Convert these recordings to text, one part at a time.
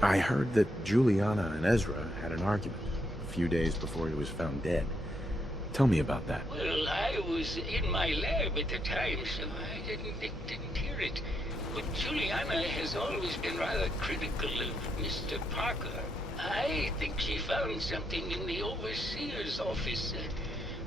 I heard that Juliana and Ezra had an argument a few days before he was found dead. Tell me about that. Well, I was in my lab at the time, so I didn't hear it. But Juliana has always been rather critical of Mr. Parker. I think she found something in the overseer's office.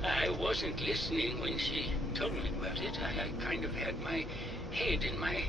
I wasn't listening when she told me about it. I kind of had my head in my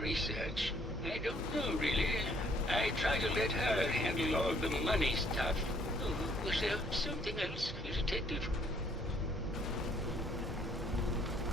research. I don't know, really. I try to let her handle all the money stuff. Oh, was there something else, Detective?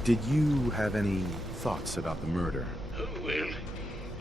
Did you have any thoughts about the murder? Oh, well,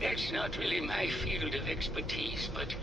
that's not really my field of expertise, but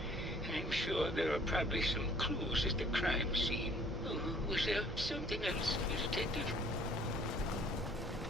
I'm sure there are probably some clues at the crime scene. Oh, was there something else, Detective?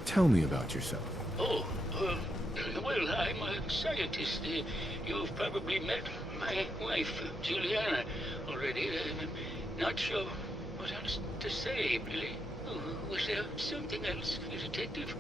Tell me about yourself. Oh, well, I'm a scientist. You've probably met my wife, Juliana, already. I'm not sure what else to say, really. Oh, was there something else, Detective?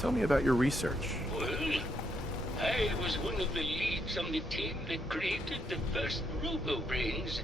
Tell me about your research. Well, I was one of the leads on the team that created the first robo-brains,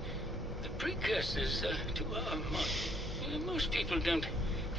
the precursors to our model. Most people don't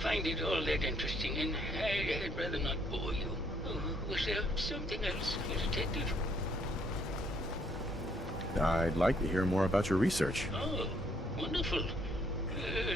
find it all that interesting, and I'd rather not bore you. Oh, was there something else, Detective? I'd like to hear more about your research. Oh, wonderful.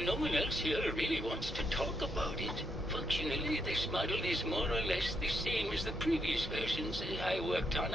No one else here really wants to talk about it. Functionally, this model is more or less the same as the previous versions I worked on,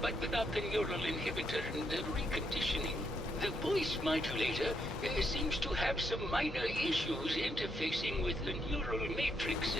but without the neural inhibitor and the reconditioning. The voice modulator seems to have some minor issues interfacing with the neural matrix,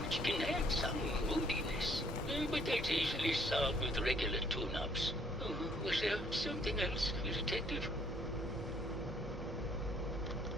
which can add some moodiness. But that's easily solved with regular tune-ups. Oh, was there something else, Detective?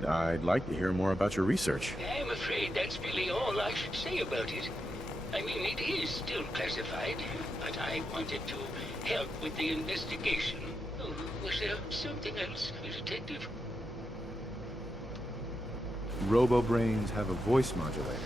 I'd like to hear more about your research. I'm afraid that's really all I should say about it. I mean, it is still classified, but I wanted to help with the investigation. Oh, was there something else, Detective? Robo-brains have a voice modulator.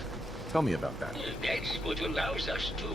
Tell me about that. That's what allows us to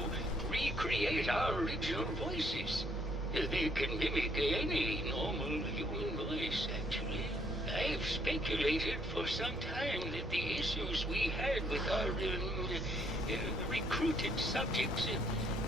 recreate our original voices. They can mimic any normal human voice, actually. I've speculated for some time that the issues we had with our recruited subjects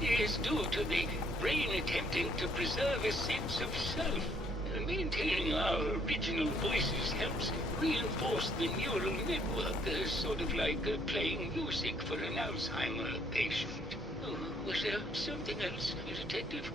is due to the brain attempting to preserve a sense of self. Maintaining our original voices helps reinforce the neural network, sort of like playing music for an Alzheimer patient. Oh, was there something else, Detective?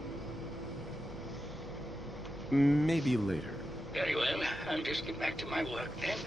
Maybe later. Very well. I'll just get back to my work then.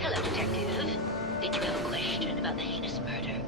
Hello, Detective. Did you have a question about the heinous murder?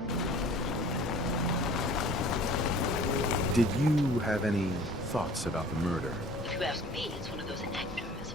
Did you have any thoughts about the murder? If you ask me, it's one of those actors.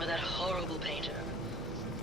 Or that horrible painter.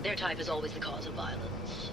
Their type is always the cause of violence.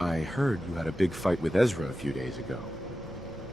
I heard you had a big fight with Ezra a few days ago.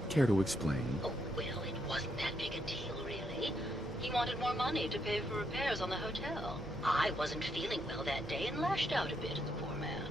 Care to explain? Oh, well, it wasn't that big a deal, really. He wanted more money to pay for repairs on the hotel. I wasn't feeling well that day and lashed out a bit at the poor man.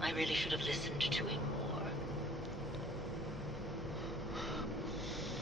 I really should have listened to him more.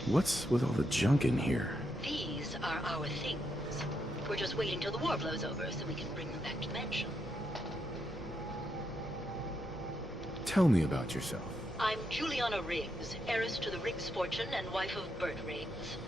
What's with all the junk in here? These are our things. We're just waiting till the war blows over so we can bring them back to the mansion. Tell me about yourself. I'm Juliana Riggs, heiress to the Riggs fortune and wife of Bert Riggs.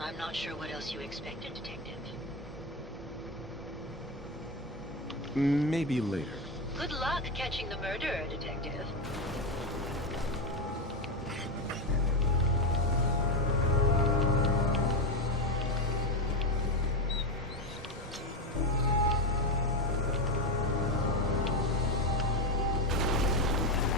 I'm not sure what else you expected, Detective. Maybe later. Good luck catching the murderer, Detective.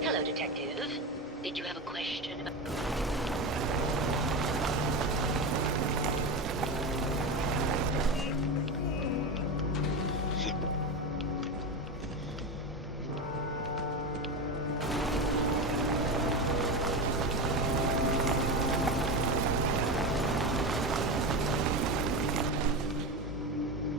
Hello, Detective. Did you have a question about...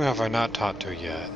Who have I not talked to yet?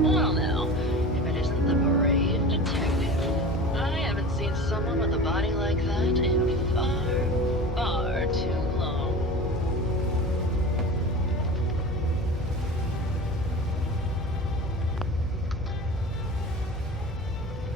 Well now, if it isn't the brave detective. I haven't seen someone with a body like that in far, far too long.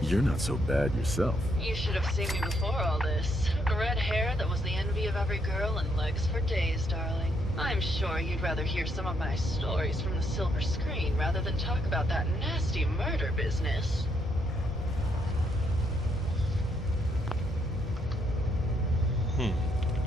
You're not so bad yourself. You should have seen me before all this. Red hair that was the envy of every girl and legs for days, darling. I'm sure you'd rather hear some of my stories from the silver screen rather than talk about that nasty murder business.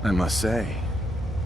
I must say,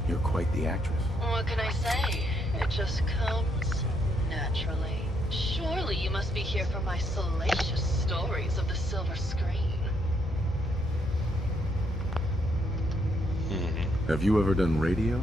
you're quite the actress. What can I say? It just comes naturally. Surely you must be here for my salacious stories of the silver screen. Have you ever done radio?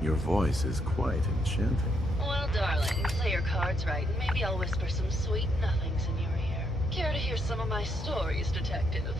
Your voice is quite enchanting. Well, darling, play your cards right, and maybe I'll whisper some sweet nothings in your ear. Care to hear some of my stories, detective?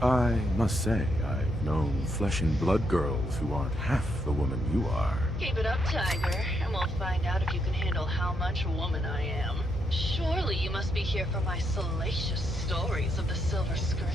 I must say, I've known flesh and blood girls who aren't half the woman you are. Keep it up, Tiger, and we'll find out if you can handle how much woman I am. Surely you must be here for my salacious stories of the silver screen.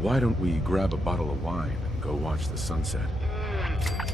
Why don't we grab a bottle of wine and go watch the sunset?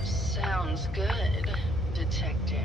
Sounds good, detective.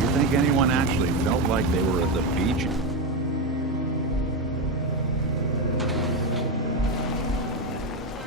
You think anyone actually felt like they were at the beach?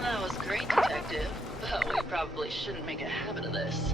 That was great, detective, but we probably shouldn't make a habit of this.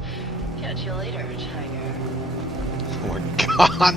Catch you later, Tiger. Oh my god!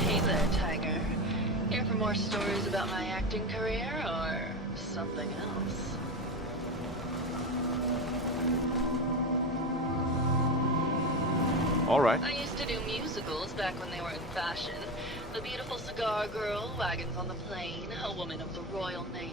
Hey there, Tiger. Here for more stories about my acting career, or something else? All right. I used to do musicals back when they were in fashion. The Beautiful Cigar Girl, Wagons on the Plain, A Woman of the Royal Navy.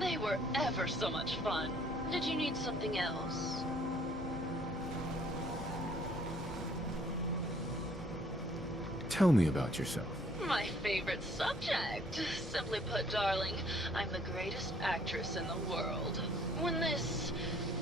They were ever so much fun. Did you need something else? Tell me about yourself. My favorite subject. Simply put, darling, I'm the greatest actress in the world. When this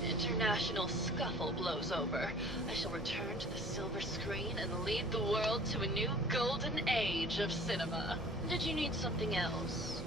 international scuffle blows over, I shall return to the silver screen and lead the world to a new golden age of cinema. Did you need something else?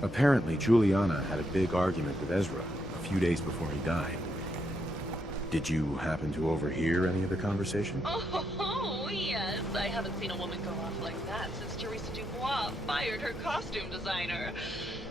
Apparently, Juliana had a big argument with Ezra a few days before he died. Did you happen to overhear any of the conversation? Oh, yes. I haven't seen a woman go off like that since Teresa Dubois fired her costume designer.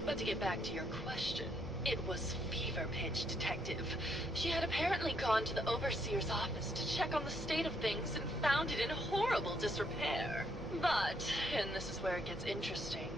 But to get back to your question, it was fever pitch, detective. She had apparently gone to the overseer's office to check on the state of things and found it in horrible disrepair. But, and this is where it gets interesting,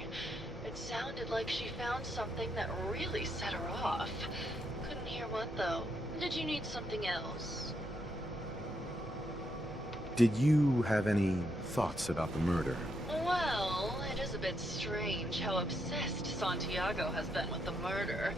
it sounded like she found something that really set her off. Couldn't hear what, though. Did you need something else? Did you have any thoughts about the murder? Well, it is a bit strange how obsessed Santiago has been with the murder.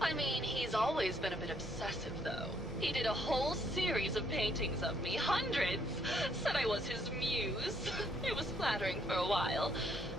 I mean, he's always been a bit obsessive, though. He did a whole series of paintings of me, hundreds. Said I was his muse. It was flattering for a while,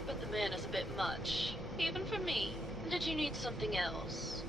but the man is a bit much, even for me. Did you need something else?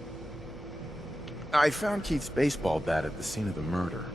I found Keith's baseball bat at the scene of the murder.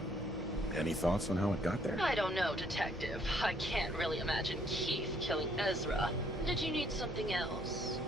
Any thoughts on how it got there? I don't know, detective. I can't really imagine Keith killing Ezra. Did you need something else?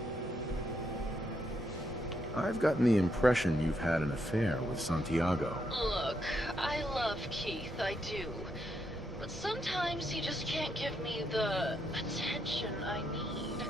I've gotten the impression you've had an affair with Santiago. Look, I love Keith, I do. But sometimes he just can't give me the attention I need.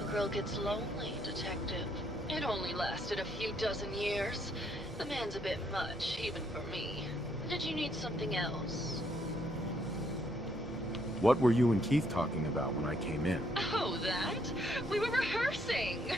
A girl gets lonely, detective. It only lasted a few dozen years. The man's a bit much, even for me. Did you need something else? What were you and Keith talking about when I came in? Oh, that? We were rehearsing. racing.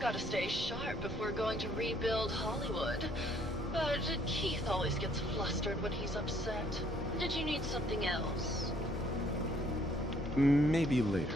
Gotta stay sharp if we're going to rebuild Hollywood. But Keith always gets flustered when he's upset. Did you need something else? Maybe later.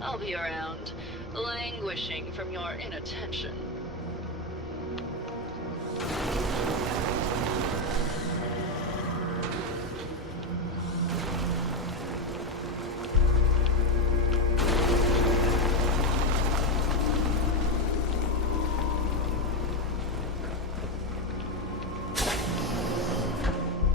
I'll be around, languishing from your inattention.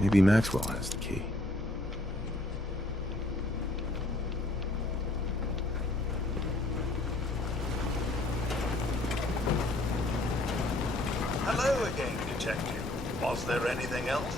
Maybe Maxwell has the key. Hello again, Detective. Was there anything else?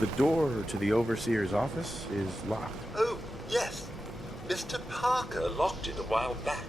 The door to the Overseer's office is locked. Oh, yes. Mr. Parker locked it a while back,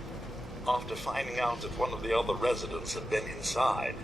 after finding out that one of the other residents had been inside.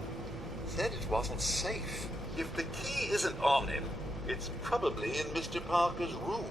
Said it wasn't safe. If the key isn't on him, it's probably in Mr. Parker's room.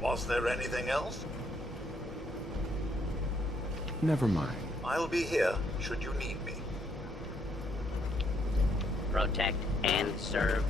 Was there anything else? Never mind. I'll be here, should you need me. Protect and serve.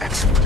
Excellent.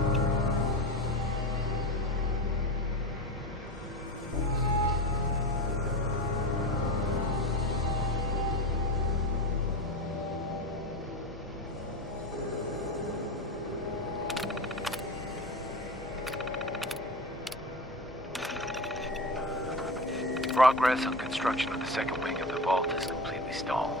Progress on construction of the second wing of the vault is completely stalled.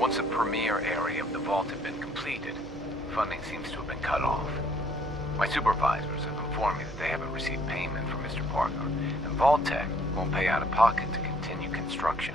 Once the premier area of the vault had been completed, funding seems to have been cut off. My supervisors have informed me that they haven't received payment from Mr. Parker, and Vault-Tec won't pay out of pocket to continue construction.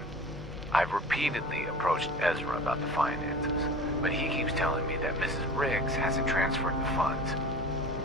I've repeatedly approached Ezra about the finances, but he keeps telling me that Mrs. Riggs hasn't transferred the funds.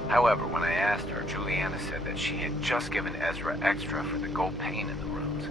However, when I asked her, Juliana said that she had just given Ezra extra for the gold paint in the rooms.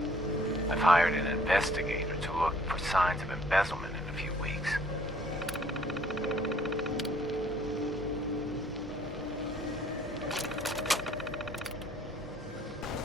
I've hired an investigator to look for signs of embezzlement in a few weeks.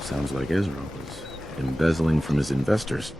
Sounds like Ezra was embezzling from his investors.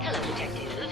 Hello, Detective.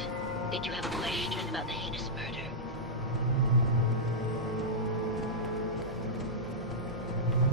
Did you have a question about the heinous murder?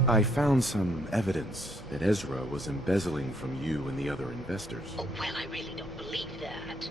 I found some evidence that Ezra was embezzling from you and the other investors. Oh, well, I really don't believe that.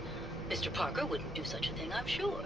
Mr. Parker wouldn't do such a thing, I'm sure.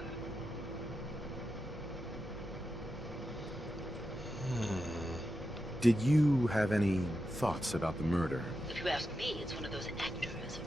Did you have any thoughts about the murder? If you ask me, it's one of those actors.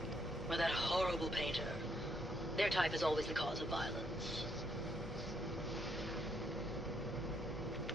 Or that horrible painter. Their type is always the cause of violence.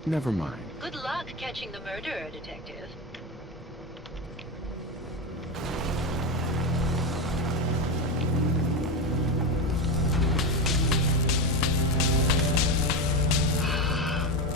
Never mind. Good luck catching the murderer, Detective.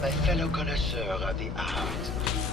My fellow connoisseur of the art.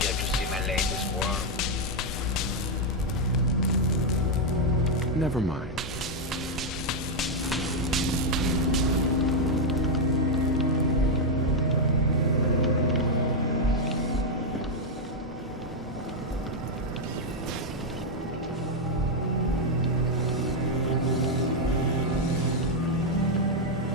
Here to see my latest work. Never mind.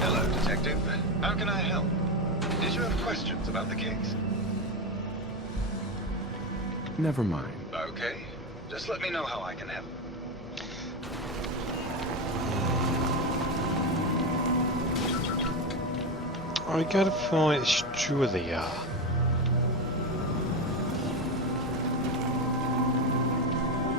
Hello, Detective. How can I help? Did you have questions about the case? Never mind. Okay. Just let me know how I can help. I got a feeling it's Julia.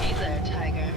Hey there, Tiger.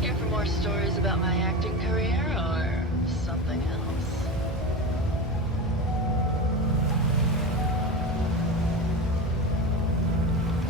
Here for more stories about my acting career or something else?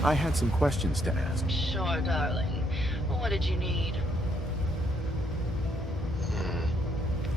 I had some questions to ask. Sure, darling. What did you need?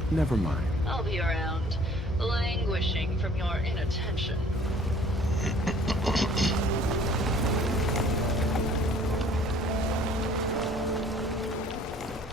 Never mind. I'll be around, languishing from your inattention.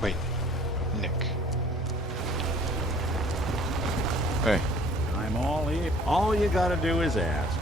Wait, Nick. Hey. I'm all ear. All you gotta do is ask.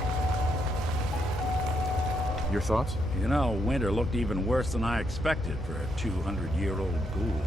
Your thoughts? You know, Winter looked even worse than I expected for a 200-year-old ghoul.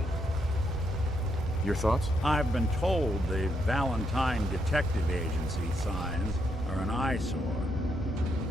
Your thoughts? I've been told the Valentine Detective Agency signs are an eyesore.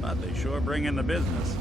But they sure bring in the business.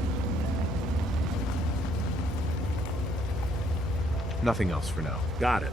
Nothing else for now. Got it.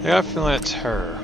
I got a feeling it's her.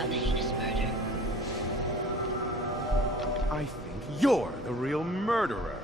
about the heinous murder. I think you're the real murderer.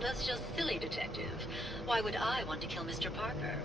That's just silly, Detective. Why would I want to kill Mr. Parker?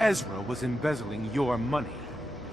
Ezra was embezzling your money.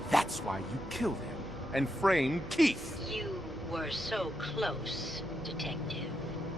That's why you killed him and framed Keith. You were so close, Detective.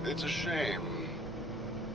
It's a shame.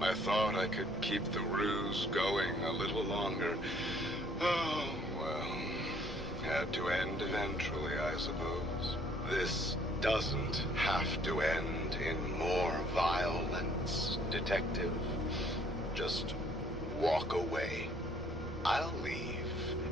I thought I could keep the ruse going a little longer. Oh, well. Had to end eventually, I suppose. This doesn't have to end in more violence, Detective. Just walk away. I'll leave,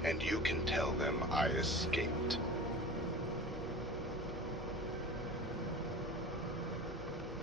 and you can tell them I escaped.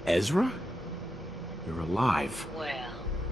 Ezra? You're alive. Well,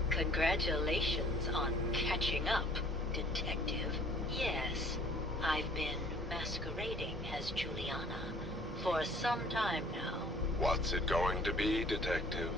congratulations on catching up, Detective. Yes, I've been masquerading as Juliana for some time now. What's it going to be, Detective?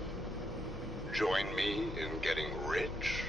Join me in getting rich?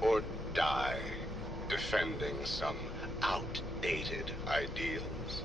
Or die defending some outdated ideals?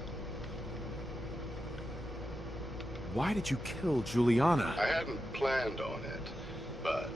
Why did you kill Juliana? I hadn't planned on it, but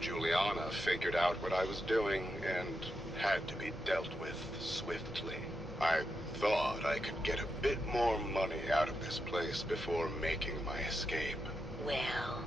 Juliana figured out what I was doing and had to be dealt with swiftly. I thought I could get a bit more money out of this place before making my escape. Well,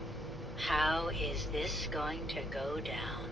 how is this going to go down?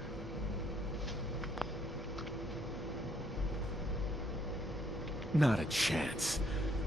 Not a chance.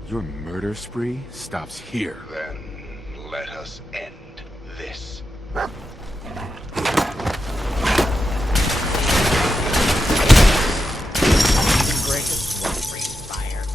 Your murder spree stops here. Then let us end this.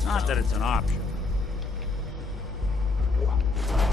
Not that it's an option.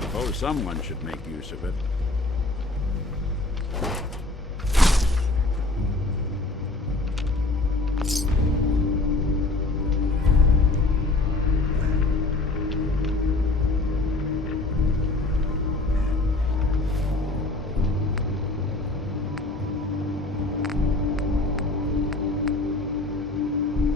Suppose someone should make use of it.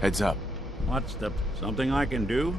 Heads up. What's something I can do?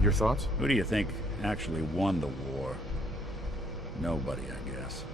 Your thoughts? Who do you think actually won the war? Nobody, I guess.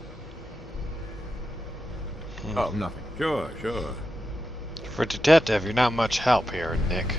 Oh, nothing. Sure. For detective, you're not much help here, Nick.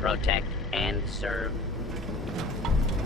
Protect and serve.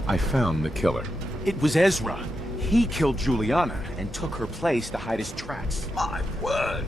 I found the killer. It was Ezra. He killed Juliana and took her place to hide his tracks. My word!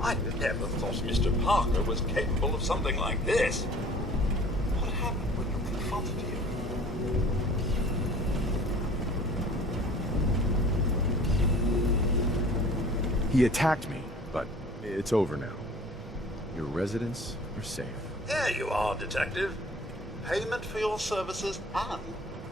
I never thought Mr. Parker was capable of something like this. What happened when you confronted him? He attacked me, but it's over now. Your residents are safe. There you are, Detective. Payment for your services and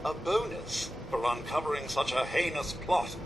a bonus for uncovering such a heinous plot.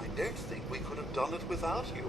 I don't think we could have done it without you.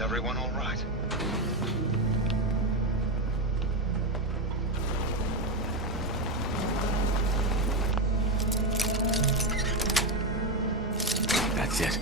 Is everyone all right? That's it.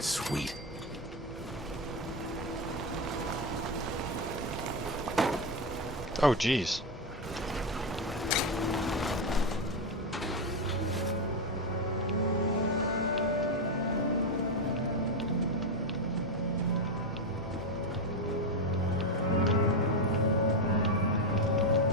Sweet. Oh, jeez.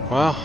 Well,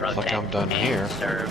looks like I'm done Protect here. and serve.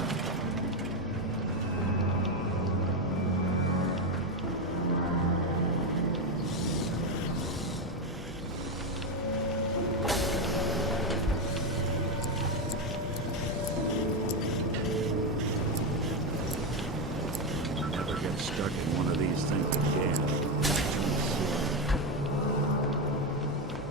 Never get stuck in one of these things again.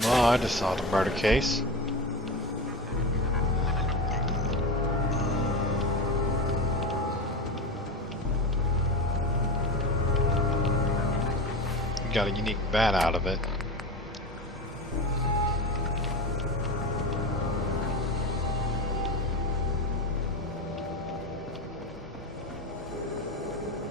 Well, I just saw the murder case. Got a unique bat out of it.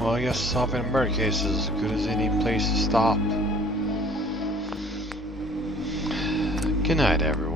Well, I guess solving a murder case is as good as any place to stop. Good night, everyone.